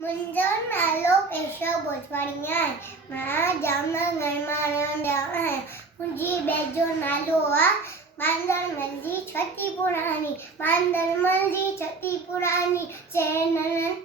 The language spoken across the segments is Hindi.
मुंहिंजो नालो केशव भोजवाणी आहे। मां जामनगर मां रहंदड़ आहियां। मुंहिंजी ॿेट जो नालो आहे बांदरमल जी छटी पुराणी। बांदरमल जी छटी पुराणी चैन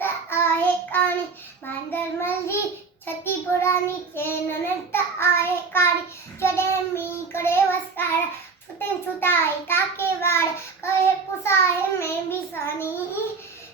त आहे काणी। बांदरमल जी छटी पुराणी चैन त आहे काणी। जॾहिं मींहुं करे वसकारा छुटे छुटाए ताके वार कहे पुसाए में बि सानी।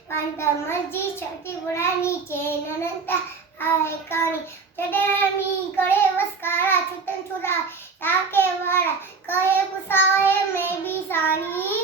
बांदरमल जी छटी पुराणी चैन त आहे काणी। जॾहिं मींहुं करे वसकारा छुटे छुटाए ताके वार कहे पुसाए में बि सानी।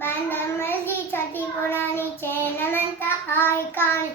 बांदरमल जी छटी पुराणी चैन त आहे काणी।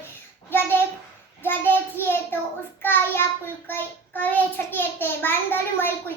जॾहिं थिए तो उसका या पुल करे छटिए ते बांदरमल कुल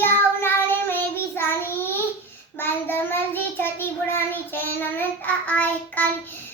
या उन्हारे में बि सानी। बांदरमल जी छटी पुराणी चैन त आहे काणी।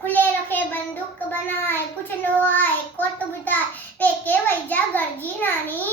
खुले रखे बंदूक बनाए पुछंदो आहे कोट ॿुधाए पेके वई जा घर जी नानी।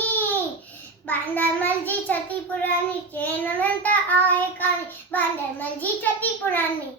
बांदरमल जी छटी पुराणी चैन त आहे काणी। बांदरमल जी छटी पुराणी।